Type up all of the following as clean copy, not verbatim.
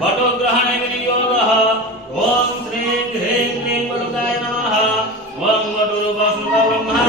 बटो ग्रहणे विनियोगः ओम श्रीं ह्रीं क्लीं वटुकाय नमः ओम वटुरूपस्नुत ब्रह्मा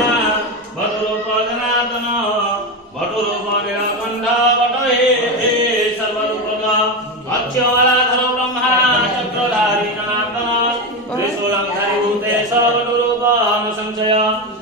वटुरूप जनार्दन वटुरूप नीलकण्ठ वटुहे सर्वरूपग अक्षमालाधरो ब्रह्मा चक्रधारी जनार्दन त्रिशूलंधारी भूतेश वटुरूप न संशय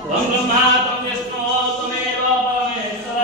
त्वं ब्रह्मा त्वं विष्णु त्वमेव परमेश्वर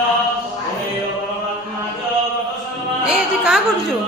त्वमेव परमात्मा च वटुसर्वा ए जी का करजो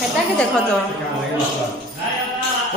हेता के देखो तो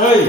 ओए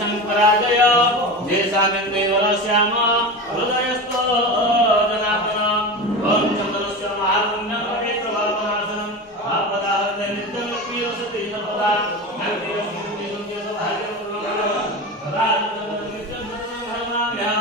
शंकराजय देशानंदे वरश्याम हृदयस्थो जनार्दन ओम चंद्रस्य महापुण्यं पवित्रभावनाशनं आपदाहृदय नित्यं लक्ष्मी वसति सर्वदा नन्दी लक्ष्मी सुखेन भाग्यपूर्णं नित्यं धर्मनाम्यः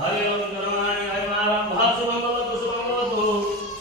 हरि ओम धर्माणि हरिमारं भासुभं भवतु शुभं भवतु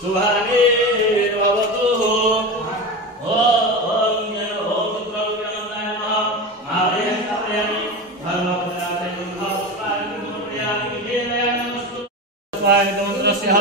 शुभानि भवतु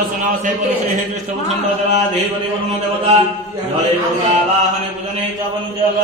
सुनाव से पुरुषे दृष्टवसंबदवा देवले वरुण देवता जले गंगा वाहने पूजने च वनुजग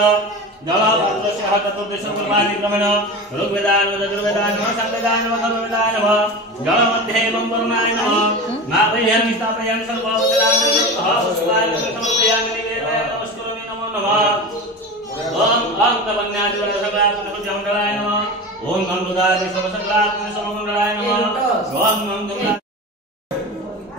जलपात्रस्य चतुर्दश प्रमादिक्रमेण ऋग्वेदान यजुर्वेदान सामवेदान अथर्ववेदान जलमध्ये एवं वरुणाय नमः नाभयं स्थापयं सर्वोपचारान् पुष्पान् समर्पयामि निवेदयामि नमस्करोमि नमो नमः ओम अंतवन्यादिवल सकलात्मकमण्डलाय नमः ओम गंगोदारि सर्वसकलात्मकमण्डलाय नमः ओम गंगा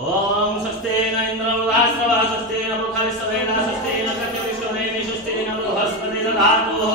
ओम स्वस्तेन इंद्रो वास्रवा स्वस्तेन पुखलिसवेना स्वस्तेन कन्यविश्वनेमि स्वस्तेन बृहस्पति दधातु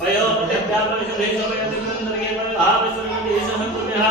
पयो प्रत्यभ्या प्रविशदेश वयदिन्द्रगे परिभावस्वरमदेश हन्तुभ्यः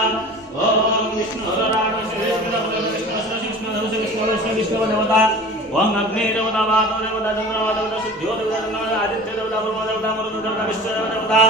ओम विष्णुराणो विष्णु देवता ओम अग्नि देवता वातो देवता चंद्रमा देवता सूर्यो देवता चंद्रमा आदित्य देवता ब्रह्म देवता मरुत देवता विश्व देवता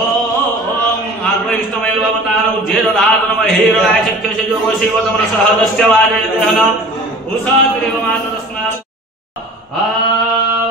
ओम आर्वैष्णवेव अवतारं जेरदातनम हेरणाय चक्षुषे योगो शिवतमन सहदस्य वाजयतेहन उषाग्रेव मातरस्मात्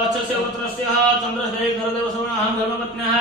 वत्सस्य पुत्रस्य चन्द्रस्य धरदेव सवर्णः धर्मपत्न्यः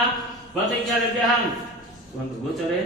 प्रतिज्ञादिभ्यः गोचरे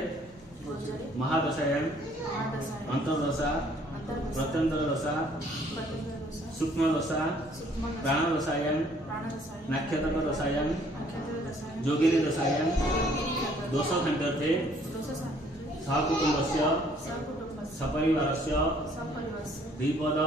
महादशायां अंतर्दशा प्रत्यन्तरदशा सूक्ष्मदशा प्राणदशायां नक्षत्रदशायां जोगिनी दशायां दोषखण्डर्थे सहकुटुम्बस्य सपरिवारस्य द्विपद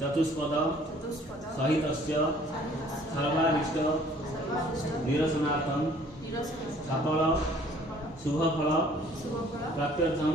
चतुष्पद सहितस्य सर्वारिष्ट निरसनार्थं सकल शुभफल प्राप्त्यर्थं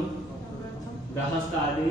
गृहस्थ आदि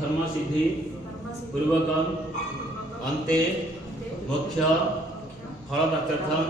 धर्म सिद्धि पूर्वकं अन्ते मोक्ष फल प्राप्त्यर्थं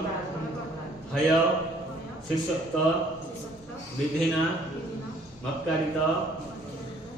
हय शिष्यक्त विधिना मत्कारित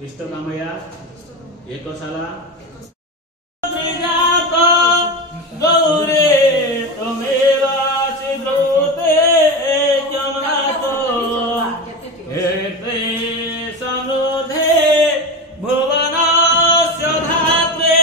इष्टकामया एकशाला गौरे त्वमेव शीघ्रोते जनातो एते सनोधे भुवनस्य धात्रे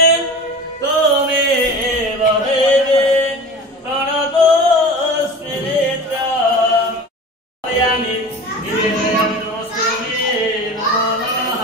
त्वमेव देवे प्रणतोऽस्मि नेत्रम् यामि निवेदयामि नमस्ते नमो नमः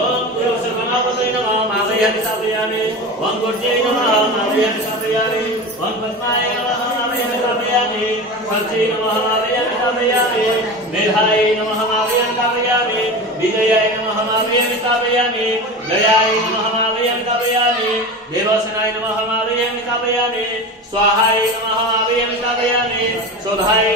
ओम पुरुषगणापतये नमः मावयामि स्थापयामि ओम गुर्जये नमः मावयामि स्थापयामि ओम पद्माय नमः मावयामि स्थापयामि पंचे नमः मावयामि स्थापयामि मेधाय नमः मावयामि स्थापयामि विजयाय नमः मावयामि स्थापयामि जयाय नमः मावयामि स्थापयामि देवसेनाय नमः मावयामि स्थापयामि स्वाहाय नमः मावयामि स्थापयामि शोधाय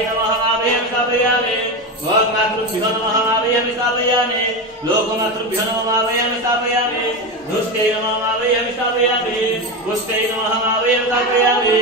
नमः मावयामि स्थापयामि भगमातृभ्यो नमः मावयामि स्थापयामि लोकमातृभ्यो नमः मावयामि स्थापयामि दुष्टै नमः मावयामि स्थापयामि पुष्टै नमः मावयामि स्थापयामि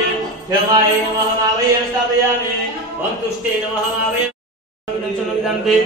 हेमाय नमः मावयामि स्थापयामि वन्तुष्टै नमः मावयामि विदन्ते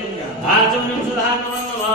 आचमनं सुधा नमः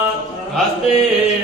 हस्ते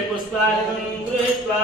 पुष्पाणि गृहीत्वा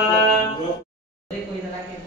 कोही राखे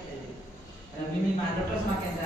मिमीमा डॉक्टर माकेन्द्र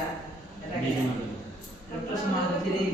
डॉक्टर समाज फेरि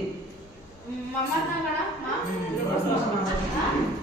मम्मा ना गडा मा डॉक्टर समाज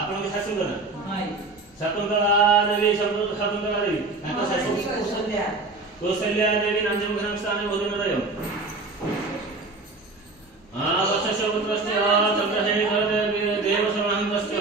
आपण के शासु करा हाय शकुंतला देवी शकुंतला देवी ताको शासु कौशल्या देवी नांजम घरम स्थाने भोजनोदय वत्सस्य पुत्रस्य चंद्रशेखर देव समाहन्तस्य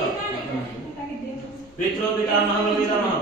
पितृ पितामह पितामह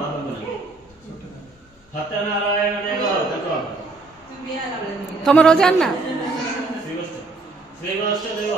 सत्यनारायण देव तत्व तुम रोजान ना श्रीवत्स देव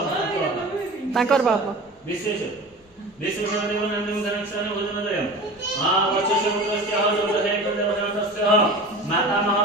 ताकर बाप विशेष विश्वेश्वर देव नंदन धनक्षण भोजनोदय वत्सस्य पुत्रस्य चंद्रशेखर देव समाहन्तस्य मातामह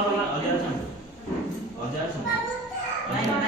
अध्यात्म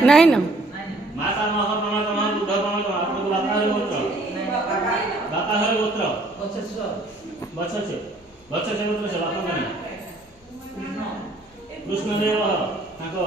नहीं ना मातामह प्रमातामह बुद्ध प्रमातामह आपको बापा हर गोत्र वत्सस्य पुत्रस्य बापा कने कृष्ण देव ताको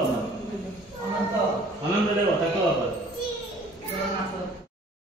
अनंत देव ताको बापा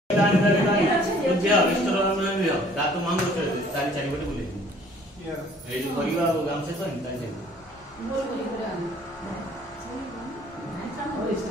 दान बुद्ध विष्णुरामन ताको मांग चारि चारि बटे बोले ए जो परिवा गाम से तो ताइ ताइ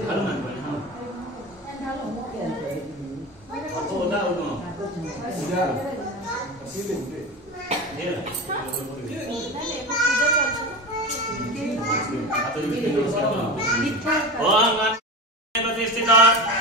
हालो मान बने हां ओ दा ओ पूजा सीधे उठे देला प्रतिष्ठित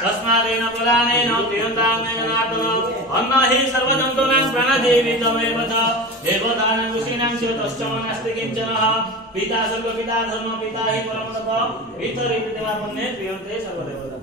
तस्मादेन पुराणेन प्रियन्तामेन नाटनो अन्न हि सर्वजन्तूनां प्राणजीवितमेव च देवतानां ऋषीणां च नास्ति किञ्चन पिता सर्वपिता धर्म पिता हि परमतप पितरि देवापन्ने प्रियन्ते सर्वदेवता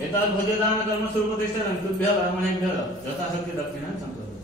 एतद् भोज्यदान कर्म स्वरूपतिष्ठन् तुभ्यः ब्राह्मणेभ्यः यथाशक्ति दक्षिणां संप्रदते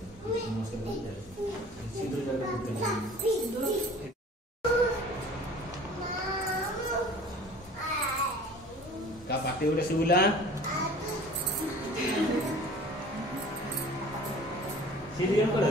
नमस्कार सिद्धो जगत का पाटे उडे सुला सीधीम करे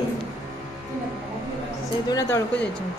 से दुना तळको जायचं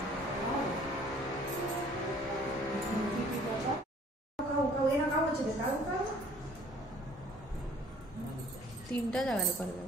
तीनटा जागाले करबे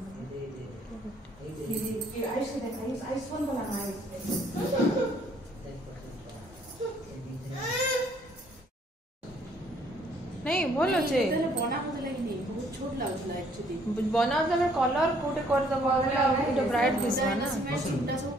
नहीं बोलो छे बना मत लगी बहुत छोट लागला एक्चुअली बना दले कलर कोटे कर दबो वाला कोटे ब्राइट दिसवा ना छोटा सा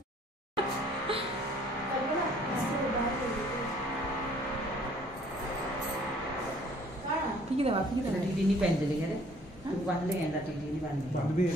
ठीक दबा टीटी नहीं पहन चले गए तू बांध ले एंदा टीटी नहीं बांध दे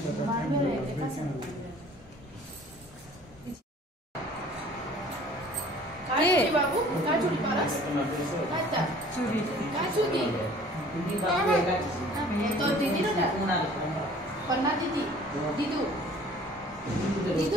काय बाबू काय चुरी पारस काय ता चुरी काय चुरी टीटी बाबू एका तो दीदी ना पन्ना दीदी दीदू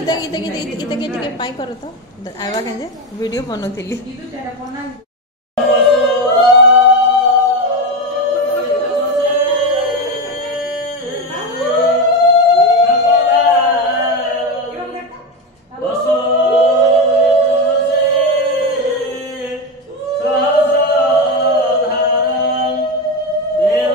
इता के पाई करो तो आइबा केजे वीडियो बनोतिली दीदू तेरा पन्ना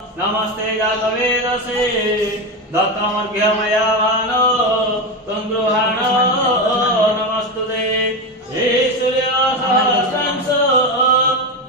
नमस्ते जातवेदसे दत्तमर्घ्यमया भानो तंगृहाण नमस्तुते हे सूर्य सहस्रांश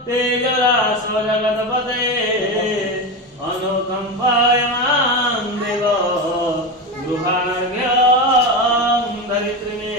तेजरास जगतपते अनुकंपायमान देव गृहाणार्घ्यं धरित्रिमे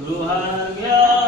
गृहाणार्घ्यं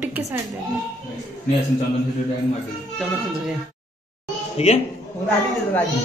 टिक के साइड दे नहीं असम चंदन से डाइन मार दे चमक से ठीक है वो राजी दे राजी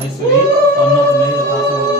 माहेश्वरी अन्नपूर्णै यथासंभवं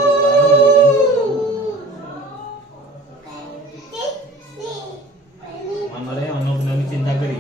मनरे अन्नपूर्णा की चिंता करी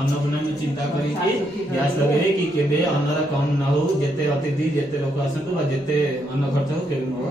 अन्नपूर्णा की चिंता करी कि गैस लगे कि केबे अन्नरा कम न हो जेते अतिथि जेते लोक आसंतु बा जेते अन्न खर्च हो केबे न हो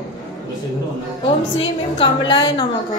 रोसे घर अन्न ओम श्री मीम कमलाय नमः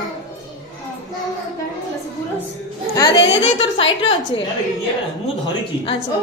आ दे दे दे तोर साइड रे अछि यार ये मु धरी छी अच्छा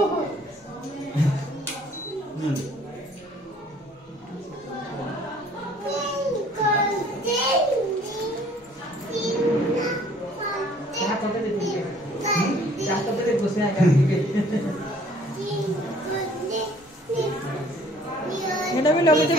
मेरा भी लगे थे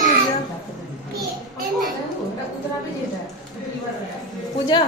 पूजा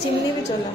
चिमनी भी चला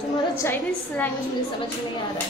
तुम्हारा चाइनीज लैंग्वेज मुझे समझ में नहीं आ रहा है।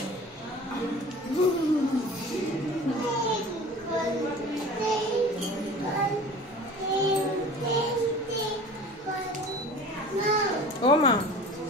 ओ मां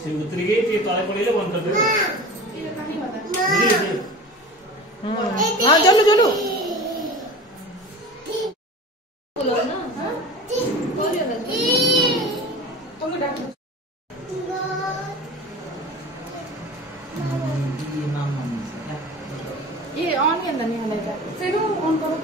से उतरी गई थी ताले पड़े बंद कर दे ये कहानी बता। हां चलो चलो बोलो ना हां बोलिए ना तुम डॉक्टर ये ऑन या नहीं हलेगा फिर ऑन करो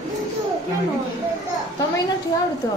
क्या नो तमे इना ठिया उड़तो तो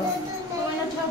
ना था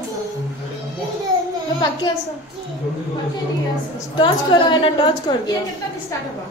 मैं बाकी ऐसा अच्छा नहीं है टच करो है ना टच कर ये दियो कितना स्टार्ट हुआ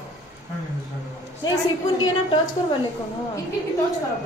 नहीं सिपुन के ना टच कर वाले को ना इनके भी टच करो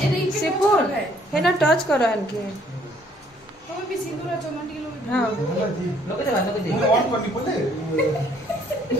ये नहीं सिपुन है ना टच करो इनके तुम भी सिंदूर चमन के लोग हां लोग दे ऑन करनी पड़े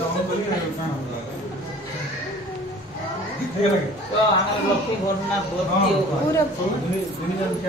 ऑन करनी है ना ये लगे तो आना लक्ष्मी घरना भर्ती हो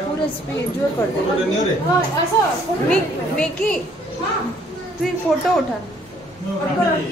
पूरा स्पीड जोर कर दे नहीं हो रे हां ऐसा मिकी हां तू एक फोटो उठा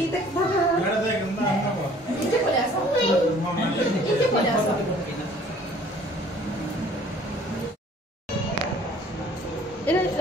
इथे बोले ऐसा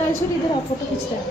ऐश्वर्या इधर आप फोटो खींचते हैं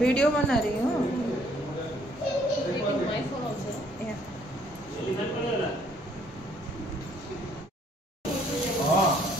वीडियो बना रही हूँ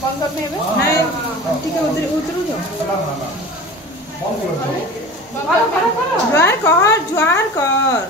बंद करने में नहीं ठीक है उधर उतरू जाओ ज्वार कर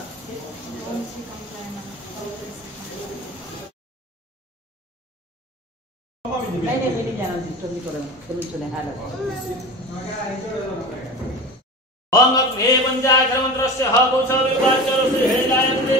नहीं मेरी जाना जल्दी करो चले हाल अंगमे पंचाक्षरमंत्रस्य हबुछ विवाचरस्य हेलायन्ते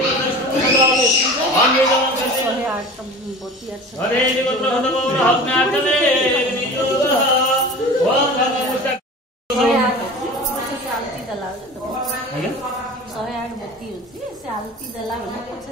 हरे निवत्रहतमोर हग्नार्चने नियोगः ओम धर्मपुष्ट आलती दला आज्ञा 108 बत्ती होची से आलती दला बेला पछे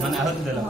माने आरती देला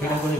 केना कोनी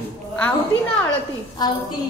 आहुति ना आरती आलती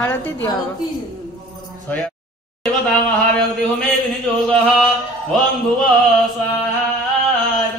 आरती दिया आलती स्वयं देवता महाव्यक्ति होमे विनियोगः ओम भुव स्वाहा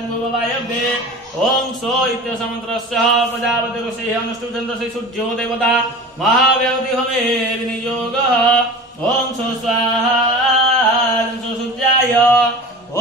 भुव वायव्ये ओम सो इत्यस्य मंत्रस्य प्रजापति ऋषिः अनुष्ठुचन्द्रस्य सूर्यो देवता महाव्यक्ति होमे विनियोगः ओम सो स्वाहा सो सूर्याय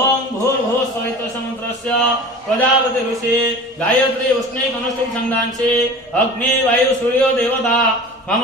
ओम भूर्भुवः स्व इत्यस्य मंत्रस्य प्रजापति ऋषिः गायत्री उष्णे अनुष्ठुचन्दांसि अग्नि वायु सूर्यो देवता मम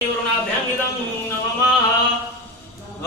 वरुणाभ्यां इदं नमः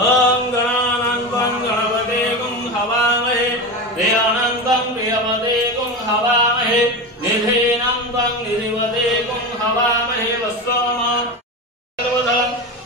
ओम गणानान्तं गणपते गुं हवामहे प्रियानन्तं प्रियवते गुं हवामहे निधेनन्तं निधिवते गुं हवामहे वस्वम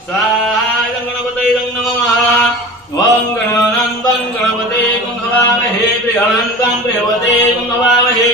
स्वाहा गणपते नमः ओम गणानान्तं गणपते गुं हवामहे प्रियानन्तं प्रियवते गुं हवामहे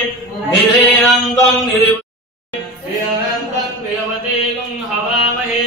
निधेनन्तं निधिवते प्रियानन्तं प्रियवते गुं हवामहे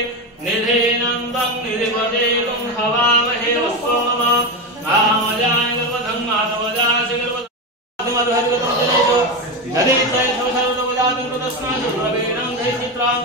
निधेनन्तं निधिवते गुं हवामहे वस्वम नामजानि गर्वधं मातवजासि गर्वधं नदीत्रय सर्वसर्वजातं कृतस्मात् प्रवेणं धैचित्रं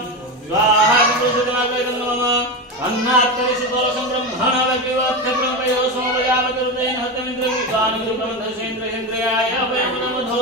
स्वाहा कृतसुजनावेदं नमः अन्नात्तरिषुतोरसं ब्रह्मणवकिवत्यत्रं पयो सोमयावतिरुतेन हतमिन्द्रं विद्वानगुरुप्रबन्धसेन्द्रेन्द्रियाय अभयमुदमधो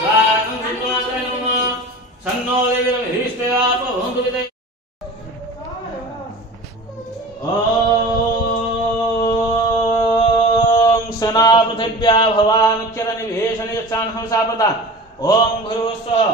स्वानं सिद्धमात्रे नमः सन्नो देवीर्भिष्टयापो भवन्तु विदे ओम सनापथ पृथिव्या भवानुक्षर निवेशन यक्षान हंसापदा ओम भूर्भुवस्सुवः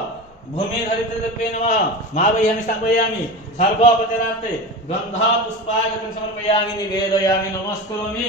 भूमि धरित्री नमः मावह्यामि स्थापयामि सर्वोपचारार्थे गंधा पुष्पागतं समर्पयामि निवेदयामि नमस्करोमि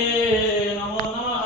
नमो नमः।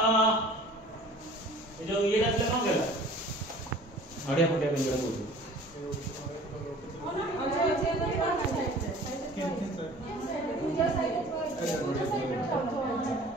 ये जो ये रचना कौन करेगा अड़िया फटिया पिंजरा बोल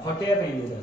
फटिया पिंजरा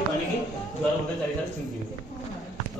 पानी की द्वार होते चारी सारी चिंती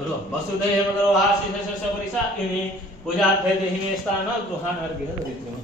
रो वसुदेव मदरो हासी शश परिसा इनि पूजा थे देहि स्थान गृहान अर्घ्य दरिद्रम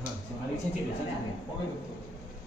हां हमारी चिंती दे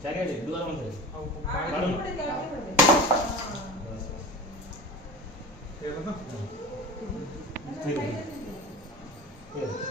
चागे दे द्वार होते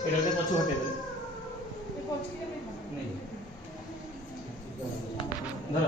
ये तो पछु हटे दे ये पछु के नहीं धर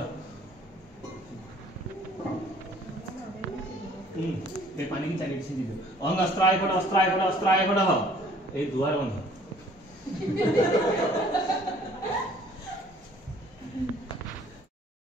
ते पानी की चाली से दीदो अंग अस्त्राय फट हो ए द्वार बंद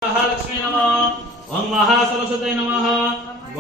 महालक्ष्मी नमः ओम महासरस्वती नमः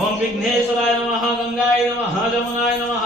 ओम विघ्नेश्वराय नमः गंगाय नमः जमुनाय नमः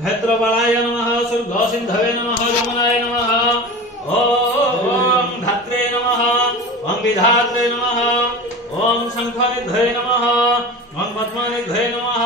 क्षेत्रपालाय नमः सुर्ग सिंधवे नमः जमुनाय नमः ओम धात्रे नमः ओम विधात्रे नमः ओम शंखनिधये नमः ओम पद्मनिधये नमः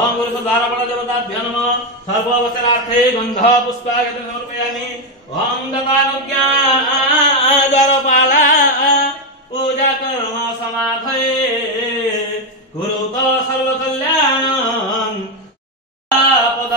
ओम गुरुद्वारबल देवताभ्यो नमः सर्वोपचारार्थे गंध पुष्पागतं समर्पयामि ओम दतानुज्ञा द्वारपाला पूजा कर्म समाधये कुरुत सर्वकल्याणं पद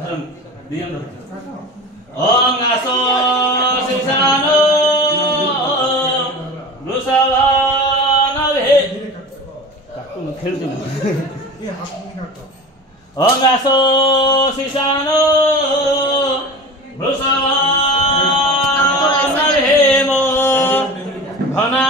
धर्म दियं ओम आसो शिशानो खेलते ओम आसो शिशानो वृषभानहेमो घना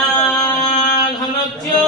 घनच्यो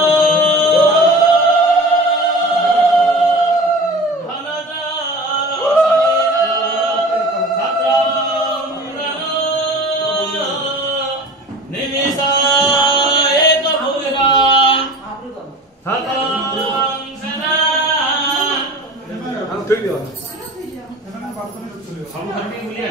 हम हरके मिले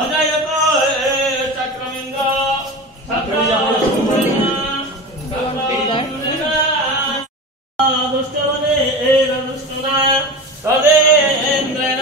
अजय को चक्रमिंद दुष्टवने दुष्टना तदेन्द्रेण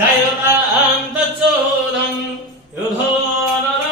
गायतां तच्चोदं युधो नर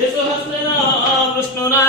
येषु हस्तेन विष्णुना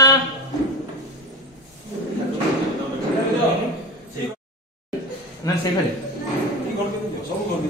ना से घरे सब कर दी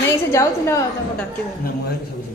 नहीं से जाऊ थिला तमको डाके ना मोबाइल सब सब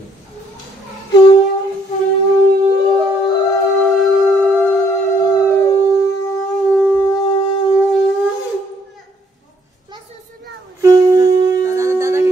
दादा के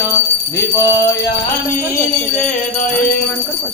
को दीपयामि निवेदये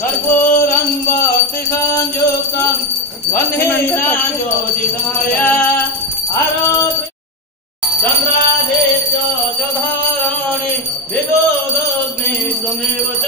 कर्पूरं भक्ति संयुक्तं वह्नेना ज्योतिर्मया आरोग्य चन्द्रादित्य च धरणि विदोदग्नि त्वमेव च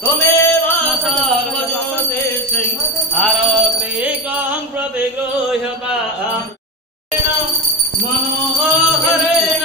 त्वमेव सर्वज्योतिषे आरोग्येकं प्रतिगृह्यताम् मनोहरेण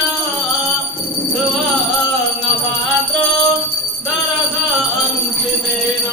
सुवर्णपात्रं दरसंस्थितेन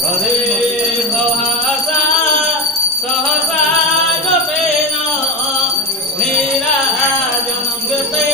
प्रदीर्घभासा सहसा गतेन नीराजनं गते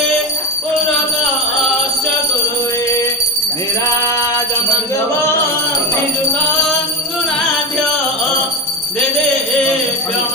पुरतश्च कुरुवे नीराजमङ्गलं निजुतं गुणाढ्य देदेभ्यः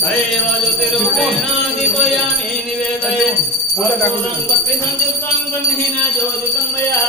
तैव ज्योतिरूपेण दीपयामि निवेदये कर्पूरं भक्तिसंयुक्तं बन्धेन योजितं मया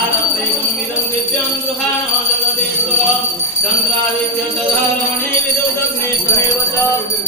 आरब्धेकमिदं दिव्यं गृहाण जगदीश्वर चन्द्रादित्यधरणे विद्युदग्निष्ठमेव च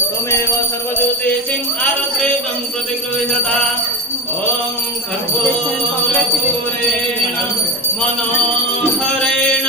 त्वमेव सर्वज्योतिषिं आरब्धेकं प्रतिगृह्यता ॐ कर्पूरेण मनोहरेण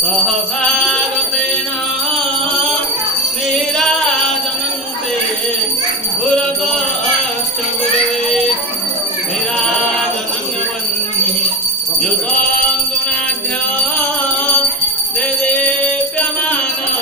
सहभागतेन निराजनन्ते गुरवश्च गुरुवे निराजनङ्गवह्निः युगं गुणाढ्य देदीप्यमानं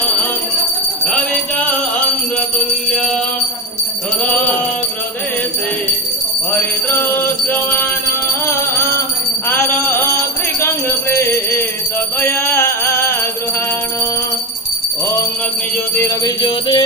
रविचन्द्रतुल्य सुरग्रदेशे परिदृश्यमान आरत्रिगङ्गप्रेततया गृहाण ॐ अग्निज्योतिरभिज्योते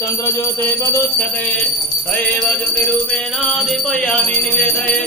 चन्द्रज्योते प्रदुष्यते तैव ज्योतिरूपेण दीपयामि निवेदये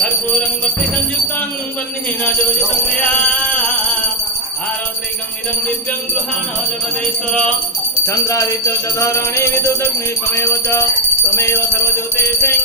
कर्पूरं भक्तिसंयुक्तं बन्धेन योजितं मया आरत्रिकमिदं दिव्यं गृहाण जगदेश्वर चन्द्रादित्यधरणे विद्युदग्निष्ठमेव च त्वमेव सर्वज्योतिषिं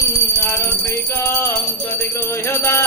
आरत्रिकं प्रतिगृह्यता।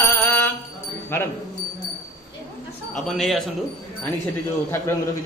मैडम अपन नहीं आसतु आनी से जो ठाकुर रखी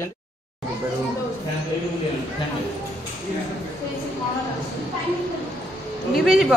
निवेजिब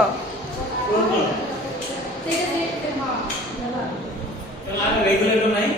रेगुलेटर नहीं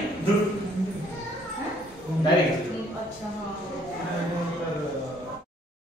डायरेक्ट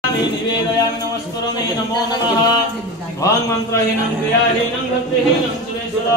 निवेदयामि नमस्करोमि नमो नमः भगवान् मंत्रहीनं क्रियाहीनं भक्तिहीनं सुरेश्वर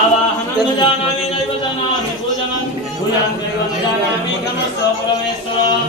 आवाहनं न जानामि नैव जानामि पूजनं भूयां दैव न जानामि नमस्ते परमेश्वर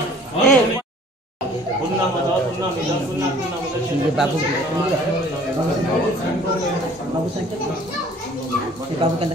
बाबू बाबू के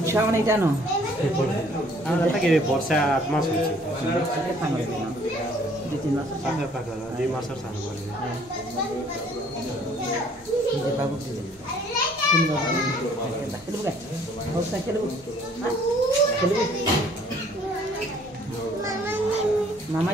इच्छा नहीं जानो वर्षा 8 मास हो 2-3 मास 2 मास सानो बाबू मामा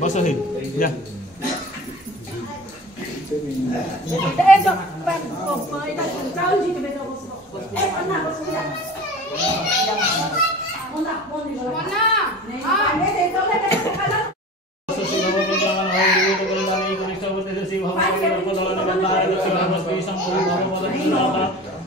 बस है जा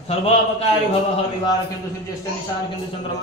सर्वोपकारी भव हरिवार केंद्र सूर्यस्त निशान केंद्र चंद्रमा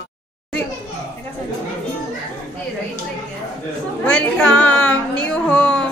वेलकम न्यू होम।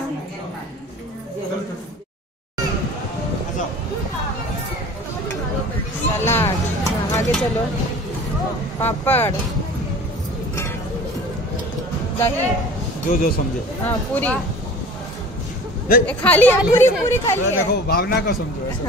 सलाद आगे चलो, पापड़, दही, जो समझे। हाँ पूरी खाली है, पूरी पूरी खाली है। देखो भावना को समझो ऐसा।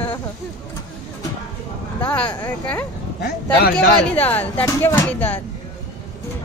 तड़के वाली दाल, तड़के वाली दाल,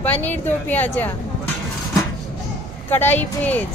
पनीर 2 प्याजा, कढ़ाई भेज,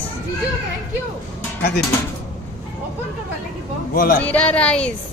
बोला जीरा राइस,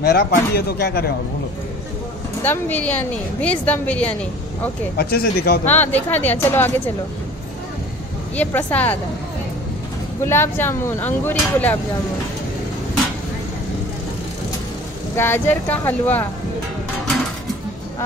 मेरा पार्टी है तो क्या करें और बोलो। दम बिरयानी, भेज दम बिरयानी। ओके अच्छे से दिखाओ तो। हाँ दिखा दिया, चलो आगे चलो। ये प्रसाद, गुलाब जामुन, अंगूरी गुलाब जामुन, गाजर का हलवा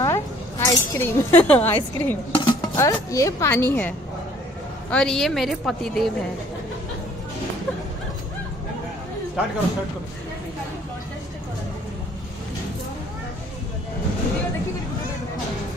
और आइसक्रीम आइसक्रीम, और ये पानी है, और ये मेरे पतिदेव हैं। स्टार्ट करो, स्टार्ट करो।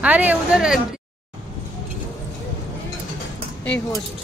अरे उधर ए होस्ट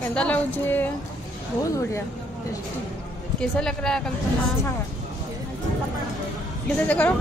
कैसा लगे? बहुत बढ़िया, कैसा लग रहा है? कल्पना कैसे से करो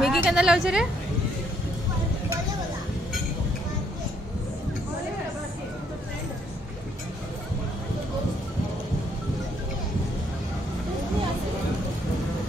मैगी केंदा लाउछ रे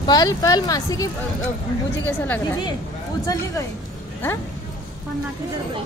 पल पल मासी की भुजी कैसा लग रहा है उचली गई हाँ पन्ना किधर गई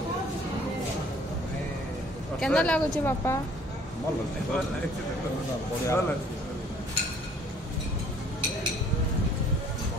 केंदा लागो छे बापा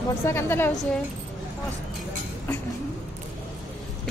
वर्षा केंदा लागो छे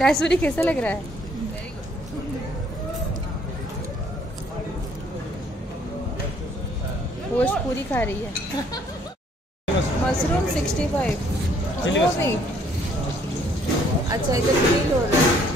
रायसुरी कैसा लग रहा है गोश्त पूरी खा रही है मशरूम 65 वो भी अच्छा इधर ग्रिल हो रहा है